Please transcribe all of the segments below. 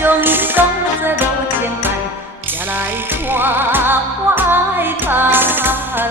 将伊当作无情案，才来看我爱他人。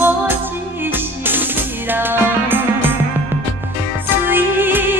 我一世人，虽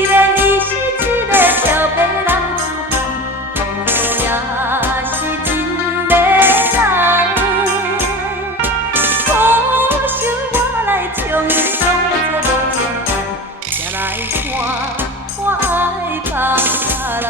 然伊是一个漂泊人子汉，不过也是真迷人。可惜我来将伊当作无情案，才来看我爱他人。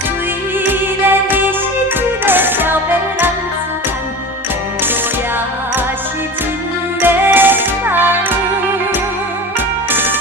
虽然伊是一个漂泊人子汉，不过也是真迷人。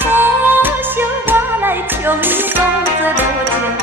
可惜我来将伊当作无情案，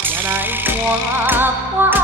才来看我爱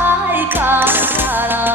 他人。